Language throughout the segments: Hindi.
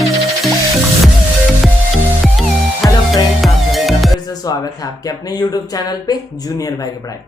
हेलो फ्रेंड्स, आप सभी का फिर से स्वागत है आपके अपने YouTube चैनल पे जूनियर भाई की पढ़ाई।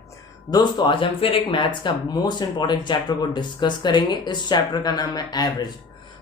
दोस्तों, आज हम फिर एक मैथ्स का मोस्ट इंपॉर्टेंट चैप्टर को डिस्कस करेंगे। इस चैप्टर का नाम है एवरेज।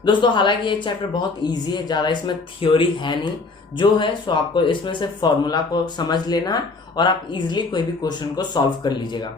दोस्तों, हालांकि ये चैप्टर बहुत इजी है, ज़्यादा इसमें थ्योरी है नहीं, जो है सो आपको इसमें से फॉर्मूला को समझ लेना है और आप इजिली कोई भी क्वेश्चन को सॉल्व कर लीजिएगा।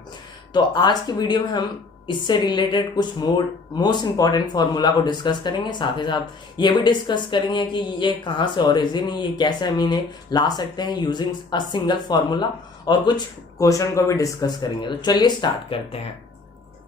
तो आज की वीडियो में हम इससे रिलेटेड कुछ मोस्ट इंपॉर्टेंट फार्मूला को डिस्कस करेंगे। साथ ही साथ ये भी डिस्कस करेंगे कि ये कहाँ से ओरिजिन है, ये कैसे हम इन्हें ला सकते हैं यूजिंग अ सिंगल फार्मूला, और कुछ क्वेश्चन को भी डिस्कस करेंगे। तो चलिए स्टार्ट करते हैं।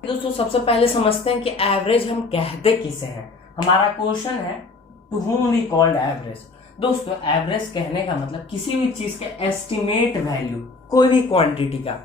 दोस्तों, सबसे पहले समझते हैं कि एवरेज हम कहते किसे हैं। हमारा क्वेश्चन है to whom we called average. दोस्तों, एवरेज कहने का मतलब किसी भी चीज के एस्टिमेट वैल्यू, कोई भी क्वांटिटी का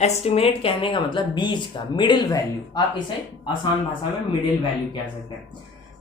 एस्टिमेट कहने का मतलब बीच का मिडिल वैल्यू। आप इसे आसान भाषा में मिडिल वैल्यू कह सकते हैं।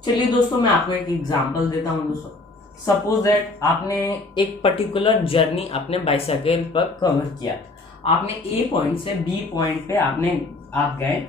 चलिए दोस्तों, मैं आपको एक एग्जांपल देता हूं। दोस्तों, सपोज दैट आपने एक पर्टिकुलर जर्नी अपने बाइसाइकिल पर कवर किया। आपने ए पॉइंट से बी पॉइंट पे आप गए,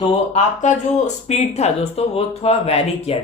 तो आपका जो स्पीड था दोस्तों वो थोड़ा वेरी किया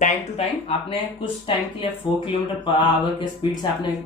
टाइम टू टाइम। आपने कुछ टाइम के लिए 4 किलोमीटर पर आवर के स्पीड से आपने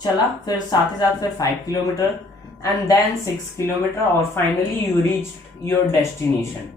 चला, फिर साथ ही साथ फिर 5 किलोमीटर एंड देन 6 किलोमीटर, और finally you reach your destination.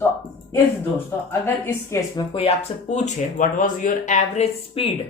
तो इफ दोस्तों, अगर इस केस में कोई आपसे पूछे what was your average speed,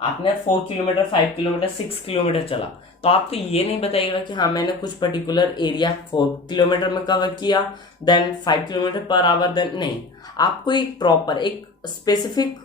आपने 4 किलोमीटर 5 किलोमीटर 6 किलोमीटर चला, तो आप तो ये नहीं बताइएगा कि हाँ मैंने कुछ पर्टिकुलर एरिया 4 किलोमीटर में कवर किया then 5 kilometre per hour, then नहीं, आपको एक प्रॉपर एक स्पेसिफिक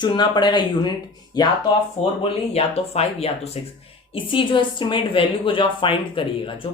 चुनना पड़ेगा यूनिट। या तो आप 4 बोलिए, या तो 5, या तो 6। इसी जो एस्टिमेट वैल्यू को जो आप फाइंड करिएगा, जो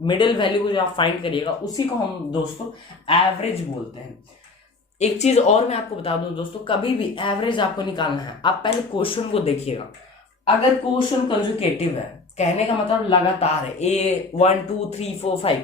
मिडिल वैल्यू को जो आप फाइंड करिएगा, उसी को हम दोस्तों एवरेज बोलते हैं। एक चीज और मैं आपको बता दूं दोस्तों, कभी भी एवरेज आपको निकालना है, आप पहले क्वेश्चन को देखिएगा। अगर क्वेश्चन कंसेक्यूटिव है, कहने का मतलब लगातार है, ए 1 2 3 4 5,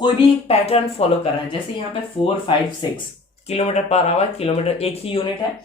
कोई भी एक पैटर्न फॉलो कर रहा है, जैसे यहाँ पे 4 5 6 किलोमीटर पर आवर, किलोमीटर एक ही यूनिट है,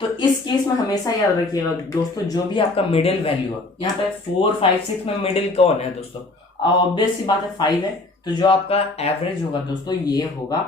तो इस केस में हमेशा याद रखिएगा दोस्तों, जो भी आपका मिडिल वैल्यू है, यहाँ पे 4 5 6 में मिडिल कौन है दोस्तों, ऑब्वियस सी बात है 5 है, तो जो आपका एवरेज होगा दोस्तों ये होगा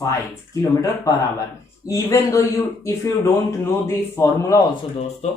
5 kilometre per our. Even though if you don't know the formula also दोस्तों,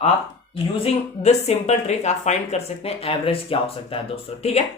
आप यूजिंग दिस सिंपल ट्रिक आप फाइंड कर सकते हैं एवरेज क्या हो सकता है दोस्तों। ठीक है,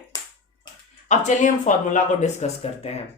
अब चलिए हम फॉर्मूला को डिस्कस करते हैं।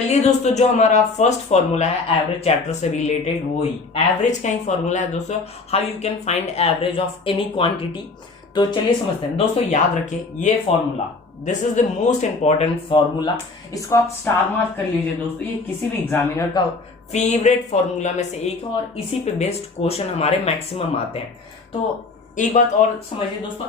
चलिए दोस्तों, जो हमारा फर्स्ट फॉर्मूला है एवरेज चैप्टर से रिलेटेड, वही एवरेज का ही फॉर्मूला है दोस्तों, how you can find average of any quantity. तो चलिए समझते हैं दोस्तों। याद रखिए ये formula, this is the most important formula. इसको आप स्टार मार्क कर लीजिए दोस्तों। ये किसी भी एग्जामिनर का फेवरेट फॉर्मूला में से एक है, और इसी पे बेस्ड क्वेश्चन हमारे मैक्सिमम आते हैं। तो एक बात और समझिए दोस्तों,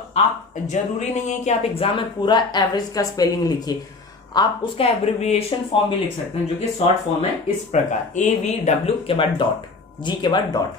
आप जरूरी नहीं है कि आप एग्जाम में पूरा एवरेज का स्पेलिंग लिखिए, आप उसका एब्रिविएशन फॉर्म भी लिख सकते हैं, जो कि शॉर्ट फॉर्म है इस प्रकार, AVW के बाद डॉट, G के बाद डॉट।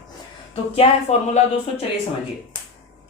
तो क्या है फॉर्मूला दोस्तों, चलिए समझिए।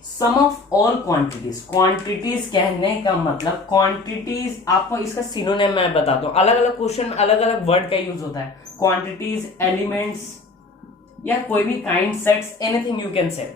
सम ऑफ ऑल क्वांटिटीज, क्वांटिटीज कहने का मतलब क्वांटिटीज, आपको इसका सिनोनिम मैं बताता हूं। अलग अलग क्वेश्चन में अलग अलग वर्ड का यूज होता है। क्वांटिटीज, एलिमेंट्स, या कोई भी kind, sets, anything you can say.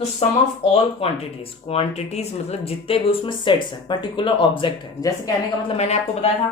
तो सम ऑफ ऑल क्वांटिटीज, क्वांटिटीज मतलब जितने भी उसमें सेट्स हैं, पर्टिकुलर ऑब्जेक्ट है। जैसे कहने का मतलब मैंने आपको बताया था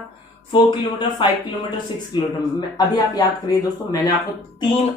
4 किलोमीटर 5 किलोमीटर 6 किलोमीटर। अभी आप याद करिए दोस्तों, मैंने आपको 3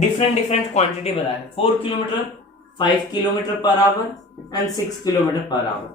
डिफरेंट क्वांटिटी बताया, 4 kilometre 5 kilometre per our and 6 kilometre per our.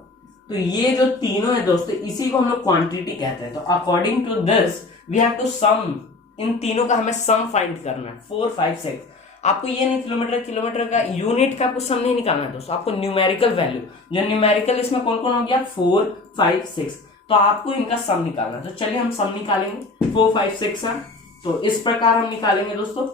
तो ये जो तीनों है दोस्तों, इसी को हम लोग क्वांटिटी कहते हैं। तो according to this we have to sum, इन तीनों का हमें सम फाइंड करना है, 4 5 6। आपको ये नहीं किलोमीटर का यूनिट का कुछ सम नहीं निकालना है दोस्तों, आपको न्यूमेरिकल वैल्यू, जो न्यूमेरिकल इसमें कौन कौन हो गया, 4 5 6, तो आपको इनका सम निकालना है। तो चलिए हम सम निकालेंगे। 4 5 6 है, तो इस प्रकार हम निकालेंगे दोस्तों,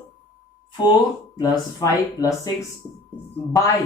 4 + 5 + 6 bye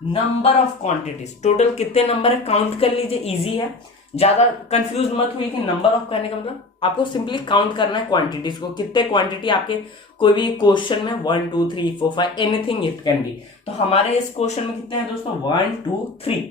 number of quantities. Total कितने नंबर है काउंट कर लीजिए, इजी है, ज्यादा कंफ्यूज मत हुई कि नंबर ऑफ कहने का मतलब आपको सिंपली काउंट करना है क्वांटिटीज को, कितने क्वांटिटी आपके कोई भी क्वेश्चन में 1 2 3 4 5 एनीथिंग इट कैन बी। तो हमारे इस क्वेश्चन में कितने हैं दोस्तों, 1 2 3,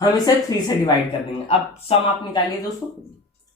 हम इसे 3 से डिवाइड कर देंगे। अब सम आप निकालिए दोस्तों,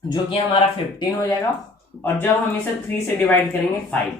जो कि हमारा 15 हो जाएगा, और जब हम इसे 3 से डिवाइड करेंगे 5।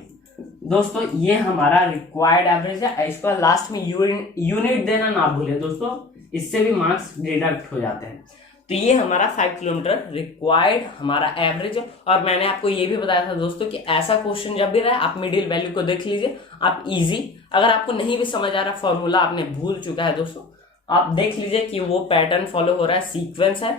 दोस्तों ये हमारा रिक्वायर्ड एवरेज है। इसको लास्ट में यूनिट देना ना भूले दोस्तों, इससे भी मार्क्स डिडक्ट हो जाते हैं। तो ये हमारा 5 किलोमीटर रिक्वायर्ड हमारा एवरेज है। और मैंने आपको ये भी बताया था दोस्तों कि ऐसा क्वेश्चन जब भी रहे आप मिडिल वैल्यू को देख लीजिए, आप इजी, अगर आपको नहीं भी समझ आ रहा फॉर्मूला आपने भूल चुका है दोस्तों, आप देख लीजिए कि वो पैटर्न फॉलो हो रहा है, सीक्वेंस है,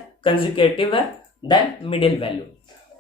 कंसेक्यूटिव है, देन मिडिल वैल्यू।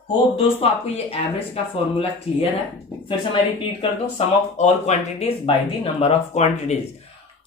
होप दोस्तों आपको ये एवरेज का फॉर्मूला क्लियर है। फिर से मैं रिपीट कर दूं, sum of all quantities by the number of quantities.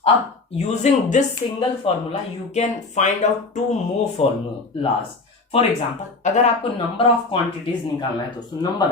अब using this single formula you can find out 2 more formulas. For example अगर आपको नंबर ऑफ क्वांटिटीज निकालना है दोस्तों, नंबर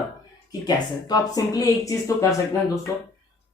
कि कैसे, तो आप सिंपली एक चीज तो कर सकते हैं दोस्तों,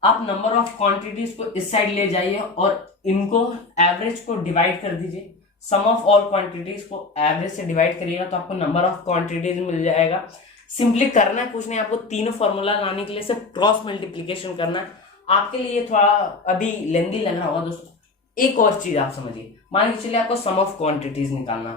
आप नंबर ऑफ क्वांटिटीज को इस साइड ले जाइए और इनको एवरेज को डिवाइड कर दीजिए। सम ऑफ ऑल क्वांटिटीज को एवरेज से डिवाइड करिएगा तो आपको नंबर ऑफ क्वांटिटीज मिल जाएगा। सिंपली करना है कुछ नहीं, आपको तीनों फॉर्मूला लाने के लिए सिर्फ क्रॉस मल्टीप्लीकेशन करना है। आपके लिए थोड़ा अभी लेंदी लग रहा होगा दोस्तों। एक और चीज आप समझिए, मान के चलिए आपको सम ऑफ क्वांटिटीज निकालना,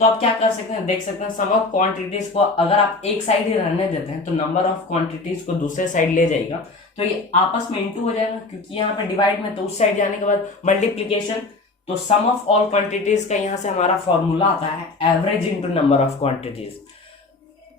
तो आप क्या कर सकते हैं, देख सकते हैं सम ऑफ क्वांटिटीज को अगर आप एक साइड ही रहने देते हैं तो नंबर ऑफ क्वांटिटीज को दूसरे साइड ले जाएगा तो ये आपस में इंटू हो जाएगा, क्योंकि यहाँ पे डिवाइड में, तो उस साइड जाने के बाद मल्टीप्लीकेशन, तो सम ऑफ ऑल क्वांटिटीज का यहाँ से हमारा फॉर्मूला आता है average into number of quantities.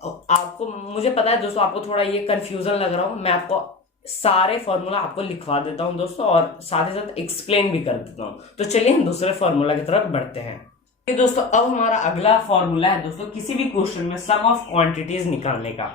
आपको, मुझे पता है दोस्तों आपको थोड़ा ये कंफ्यूजन लग रहा हो, मैं आपको सारे फॉर्मूला आपको लिखवा देता हूं दोस्तों और साथ ही साथ एक्सप्लेन भी कर देता हूं। तो चलिए हम दूसरे फॉर्मूला की तरफ बढ़ते हैं। दोस्तों अब हमारा अगला फॉर्मूला है दोस्तों किसी भी क्वेश्चन में सम ऑफ क्वांटिटीज निकालने का।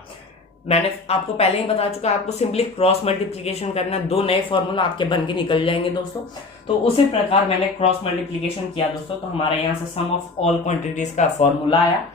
मैंने आपको पहले ही बता चुका है, आपको सिंपली क्रॉस मल्टीप्लीकेशन करना है, 2 नए फॉर्मूला आपके बन के निकल जाएंगे दोस्तों। तो उसी प्रकार मैंने क्रॉस मल्टीप्लीकेशन किया दोस्तों, तो हमारे यहाँ से सम ऑफ ऑल क्वांटिटीज का फॉर्मूला आया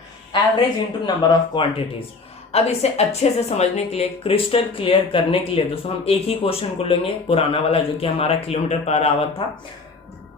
average into number of quantities. अब इसे अच्छे से समझने के लिए, क्रिस्टल क्लियर करने के लिए दोस्तों हम एक ही क्वेश्चन को लेंगे, पुराना वाला जो कि हमारा किलोमीटर पर आवर था।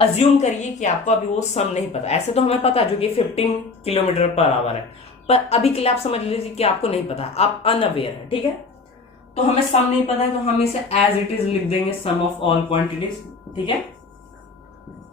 अज्यूम करिए कि आपको अभी वो सम नहीं पता, ऐसे तो हमें पता जो कि 15 किलोमीटर पर आवर है, पर अभी के लिए आप समझ लीजिए कि आपको नहीं पता, आप अनअवेयर है, ठीक है। तो हमें सम नहीं पता है तो हम इसे एज इट इज लिख देंगे सम ऑफ ऑल क्वांटिटीज, ठीक है।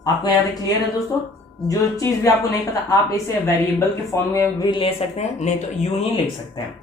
आपको याद है, क्लियर है दोस्तों। जो चीज भी आपको नहीं पता आप इसे वेरिएबल के फॉर्म में भी ले सकते हैं, नहीं तो यूं ही लिख सकते हैं।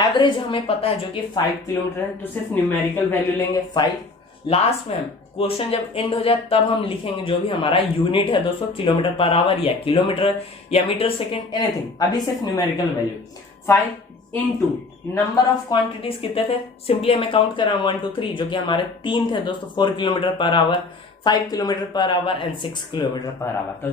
एवरेज हमें पता है जो कि 5 किलोमीटर है, तो सिर्फ न्यूमेरिकल वैल्यू लेंगे 5। लास्ट में क्वेश्चन जब एंड हो जाए तब हम लिखेंगे जो भी हमारा यूनिट है दोस्तों, किलोमीटर पर आवर या किलोमीटर या मीटर सेकेंड, एनीथिंग। अभी सिर्फ numerical value 5 into number of quantities कितने थे, सिंपली हमें काउंट करा 1 2 3, जो कि हमारे 3 थे दोस्तों, 4 kilometre per our, 5 kilometre per our and 6 kilometre per our, तो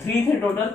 3 थे टोटल।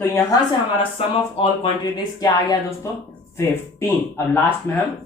तो यहां से हमारा सम ऑफ ऑल क्वांटिटीज क्या आ गया दोस्तों, 15। अब लास्ट में हम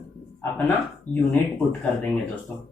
अपना यूनिट पुट कर देंगे दोस्तों।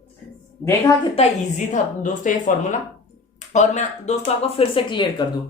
देखा कितना इजी था दोस्तों ये फॉर्मूला। और मैं दोस्तों आपको फिर से क्लियर कर दूं,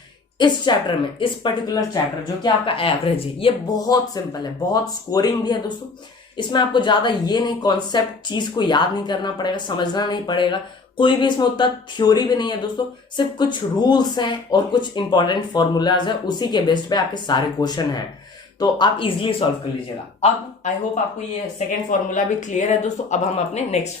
इस चैप्टर में, इस पर्टिकुलर चैप्टर जो कि आपका एवरेज है, ये बहुत सिंपल है, बहुत स्कोरिंग भी है दोस्तों। इसमें आपको ज्यादा ये नहीं, कॉन्सेप्ट चीज को याद नहीं करना पड़ेगा, समझना नहीं पड़ेगा, कोई भी इसमें उतना थ्योरी भी नहीं है दोस्तों, सिर्फ कुछ रूल्स हैं और कुछ इंपॉर्टेंट फॉर्मूलाज है, उसी के बेस पे आपके सारे क्वेश्चन हैं, तो आप इजीली सॉल्व कर लीजिएगा। अब आई होप आपको ये सेकंड फॉर्मूला भी क्लियर है दोस्तों। अब हम अपने नेक्स्ट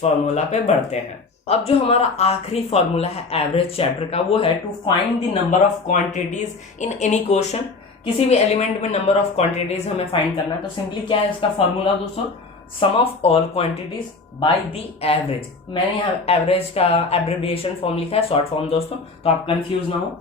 फॉर्मूला पे बढ़ते हैं। अब जो हमारा आखिरी फॉर्मूला है एवरेज चैप्टर का, वो है to find the number of quantities in any question. किसी भी एलिमेंट में नंबर ऑफ क्वांटिटीज हमें फाइंड करना है, तो सिंपली क्या है इसका फॉर्मूला दोस्तों, sum of all quantities by the average. मैंने यहाँ एवरेज का एब्रिविएशन फॉर्म लिखा है, शॉर्ट फॉर्म दोस्तों, तो आप कंफ्यूज ना हो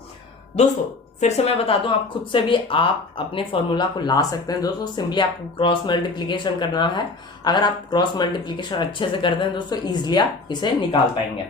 दोस्तों। फिर से मैं बता दूं, आप खुद से भी आप अपने फॉर्मूला को ला सकते हैं दोस्तों। सिंपली आपको क्रॉस मल्टीप्लीकेशन करना है, अगर आप क्रॉस मल्टीप्लीकेशन अच्छे से करते हैं दोस्तों, इजिली आप इसे निकाल पाएंगे।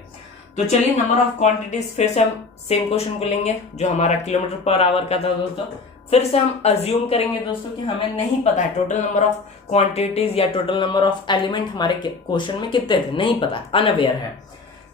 तो चलिए नंबर ऑफ क्वांटिटीज फिर से हम सेम क्वेश्चन को लेंगे जो हमारा किलोमीटर पर आवर का था दोस्तों। फिर से हम अज्यूम करेंगे दोस्तों कि हमें नहीं पता है टोटल नंबर ऑफ क्वांटिटीज या टोटल नंबर ऑफ एलिमेंट हमारे क्वेश्चन में कितने थे, नहीं पता है, अनअवेयर है।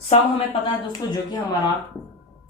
सम हमें पता है दोस्तों जो कि हमारा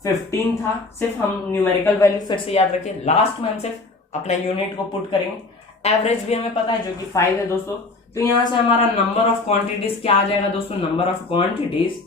15 था, सिर्फ हम न्यूमेरिकल वैल्यू फिर से याद रखें, लास्ट में हम सिर्फ अपना यूनिट को पुट करेंगे। एवरेज भी हमें पता है जो कि 5 है दोस्तों। तो यहां से हमारा नंबर ऑफ क्वांटिटीज क्या आ जाएगा दोस्तों, नंबर ऑफ क्वांटिटीज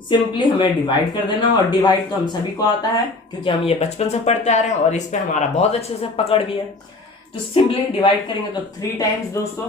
सिंपली हमें डिवाइड कर देना, और डिवाइड तो हम सभी को आता है क्योंकि हम ये बचपन से पढ़ते आ रहे हैं और इस पे हमारा बहुत अच्छे से पकड़ भी है। तो सिंपली डिवाइड करेंगे तो 3 टाइम्स दोस्तों,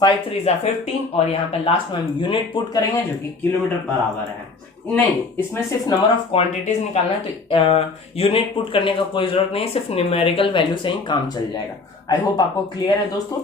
5 3 जा 15, और यहाँ पे लास्ट में हम यूनिट पुट करेंगे जो कि किलोमीटर पर आवर है। नहीं, इसमें सिर्फ नंबर ऑफ क्वांटिटीज निकालना है, तो यूनिट पुट करने का कोई जरूरत नहीं है, सिर्फ न्यूमेरिकल वैल्यू से ही काम चल जाएगा। आई होप आपको क्लियर है दोस्तों।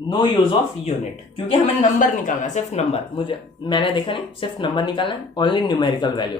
नो यूज ऑफ यूनिट, क्योंकि हमें नंबर निकालना है, सिर्फ नंबर, मैंने देखा नहीं, सिर्फ नंबर निकालना है, ओनली न्यूमेरिकल वैल्यू।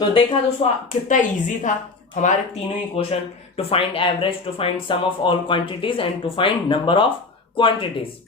तो देखा दोस्तों कितना इजी था। हमारे तीनों ही question, to find average, to find sum of all quantities and to find number of quantities.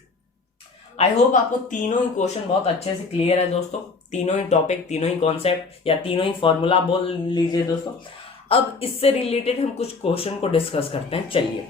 I hope आपको तीनों ही क्वेश्चन बहुत अच्छे से क्लियर है दोस्तों, तीनों ही टॉपिक, तीनों ही कॉन्सेप्ट या तीनों ही फॉर्मूला बोल लीजिए दोस्तों। अब इससे रिलेटेड हम कुछ क्वेश्चन को डिस्कस करते हैं। चलिए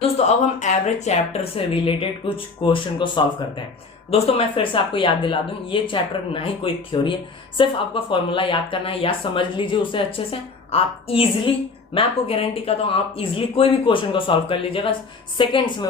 दोस्तों, अब हम एवरेज चैप्टर से रिलेटेड कुछ क्वेश्चन को सॉल्व करते हैं। दोस्तों मैं फिर से आपको याद दिला दूं, ये चैप्टर ना ही कोई थ्योरी है, सिर्फ आपका फॉर्मूला याद करना है या समझ लीजिए उसे अच्छे से। आप इजीली, मैं आपको गारंटी करता हूं, आप इजीली कोई भी क्वेश्चन को सॉल्व कर लीजिएगा सेकेंड्स में।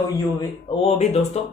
वो भी दोस्तों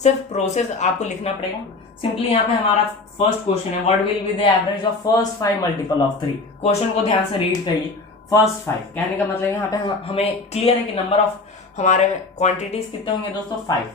सिर्फ प्रोसेस आपको लिखना पड़ेगा। सिंपली यहाँ पे हमारा फर्स्ट क्वेश्चन है, what will be the average of first 5 multiple of 3। Question को ध्यान से रीड करिए। फर्स्ट 5 कहने का मतलब यहाँ पे हमें क्लियर है कि नंबर ऑफ हमारे क्वांटिटीज कितने होंगे दोस्तों, 5।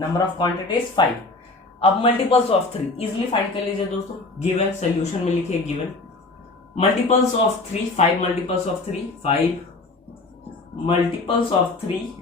Number of quantities 5। अब मल्टीपल्स ऑफ 3 इजिली फाइंड कर लीजिए दोस्तों। गिवन सोल्यूशन में लिखिए given multiples of 3, 5 multiples of 3, 5 multiples of 3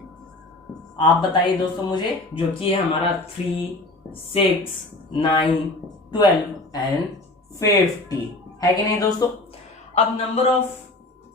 आप बताइए दोस्तों मुझे, जो कि है हमारा 3, 6, 9, 12 एंड 50 है कि नहीं दोस्तों। अब नंबर ऑफ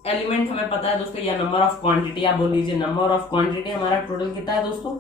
एलिमेंट हमें पता है दोस्तों, या नंबर ऑफ क्वांटिटी आप बोल लीजिए। नंबर ऑफ क्वांटिटी हमारा टोटल कितना है दोस्तों,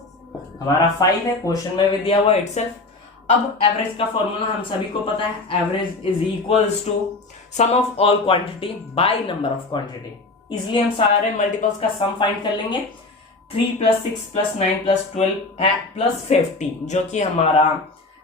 हमारा 5 है, क्वेश्चन में भी दिया हुआ इटसेल्फ। अब एवरेज का फॉर्मूला हम सभी को पता है, average is equals to sum of all quantity by number of quantity. इसलिए हम सारे मल्टीपल्स का सम फाइंड कर लेंगे। 3 + 6 + 9 + 12 + 50, जो कि हमारा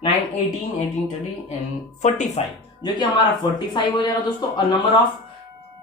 9, 18, 18, 20 एंड 45, जो कि हमारा 45 हो जाएगा दोस्तों। और नंबर ऑफ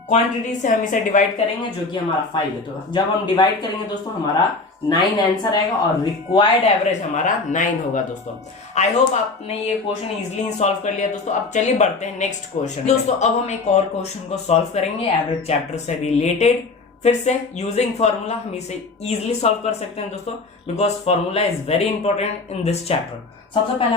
क्वांटिटी से हम इसे डिवाइड करेंगे, जो कि हमारा 5 है। तो जब हम डिवाइड करेंगे दोस्तों हमारा 9 आंसर आएगा और रिक्वायर्ड एवरेज हमारा 9 होगा दोस्तों। आई होप आपने ये क्वेश्चन इजीली ही सॉल्व कर लिया दोस्तों। अब चलिए बढ़ते हैं नेक्स्ट क्वेश्चन दोस्तों। अब हम एक और क्वेश्चन को सॉल्व करेंगे एवरेज चैप्टर से रिलेटेड। फिर से यूजिंग फॉर्मूला हम इसे इजीली सॉल्व कर सकते हैं दोस्तों, because formula is very important in this chapter. सबसे पहले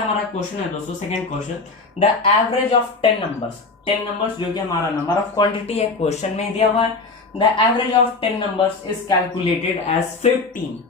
हमारा क्वेश्चन है दोस्तों, second question, the average of 10 numbers. 10 numbers जो कि हमारा नंबर ऑफ क्वांटिटी है, क्वेश्चन में दिया हुआ है। The average of 10 numbers is calculated as 15।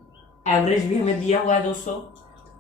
Average भी हमें दिया हुआ है दोस्तों।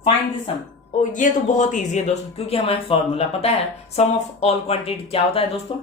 फाइंड द सम। ओ ये तो बहुत इजी है दोस्तों, क्योंकि हमें फॉर्मूला पता है। सम ऑफ ऑल क्वांटिटी क्या होता है दोस्तों,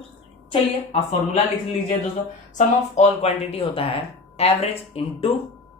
चलिए आप फॉर्मूला लिख लीजिए दोस्तों। सम ऑफ ऑल क्वांटिटी होता है average into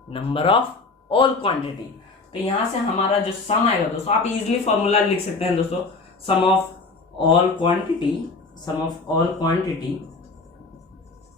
number of all quantity. तो यहां से हमारा जो सम आएगा दोस्तों, आप इजीली फॉर्मूला लिख सकते हैं दोस्तों। Sum of all quantity, sum of all quantity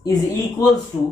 is equals to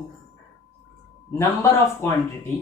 number of quantity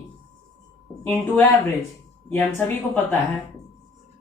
into average. ये हम सभी को पता है,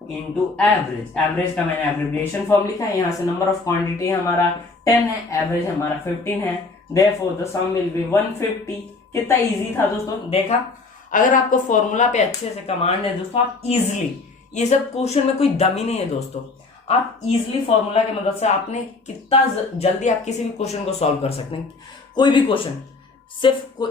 इनटू एवरेज। एवरेज का मैंने एब्रिविएशन फॉर्म लिखा है। यहां से नंबर ऑफ क्वांटिटी हमारा 10 है, एवरेज हमारा 15 है, therefore the sum will be 150। कितना इजी था दोस्तों, देखा। अगर आपको फॉर्मूला पे अच्छे से कमांड है दोस्तों, आप इजीली, ये सब क्वेश्चन में कोई दम ही नहीं है दोस्तों, आप इजीली फॉर्मूला की मदद से आपने कितना जल्दी आप किसी भी क्वेश्चन को सॉल्व कर सकते हैं। कोई भी क्वेश्चन, सिर्फ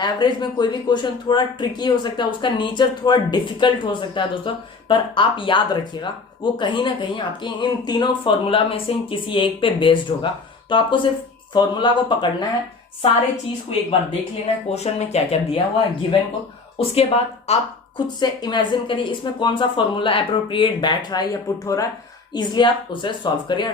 एवरेज में कोई भी क्वेश्चन थोड़ा ट्रिकी हो सकता है, उसका नेचर थोड़ा डिफिकल्ट हो सकता है दोस्तों, पर आप याद रखिएगा वो कहीं ना कहीं आपके इन तीनों फॉर्मूला में से किसी एक पे बेस्ड होगा। तो आपको सिर्फ फॉर्मूला को पकड़ना है, सारे चीज को एक बार देख लेना है, क्वेश्चन में क्या क्या दिया हुआ है गिवन को। उसके बाद आप खुद से इमेजिन करिए इसमें कौन सा फॉर्मूला अप्रोप्रिएट बैठ रहा है या पुट हो रहा है, इसलिए आप उसे सॉल्व करिए,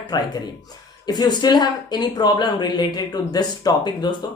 ट्राई करिए। If you still have any problem related to this topic दोस्तों,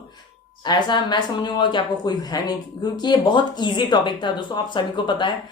ऐसा मैं समझूंगा कि आपको कोई है नहीं, क्योंकि ये बहुत इजी टॉपिक था दोस्तों। आप सभी को पता है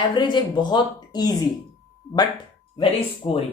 एवरेज एक बहुत easy but very scoring,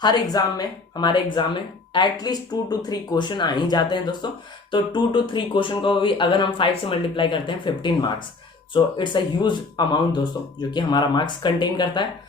her exam में, हमारे एग्जाम में एटलीस्ट 2 to 3 क्वेश्चन आ ही जाते हैं दोस्तों। तो 2 to 3 क्वेश्चन को भी अगर हम 5 से मल्टीप्लाई करते हैं 15 marks, so it's a huge amount दोस्तों, जो कि हमारा मार्क्स कंटेन करता है।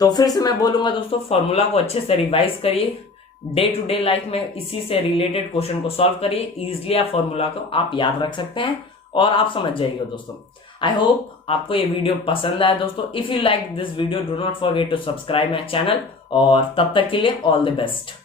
तो फिर से मैं बोलूंगा दोस्तों, फॉर्मूला को अच्छे से रिवाइज करिए, डे टू डे लाइफ में इसी से रिलेटेड क्वेश्चन को सॉल्व करिए। इजिली आप फॉर्मूला को आप याद रख सकते हैं और आप समझ जाइएगा दोस्तों। आई होप आपको ये वीडियो पसंद आया दोस्तों। If you like this video, do not forget to subscribe my channel, और तब तक के लिए all the best.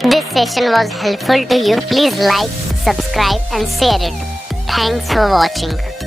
This session was helpful to you. Please like, subscribe and share it. Thanks for watching.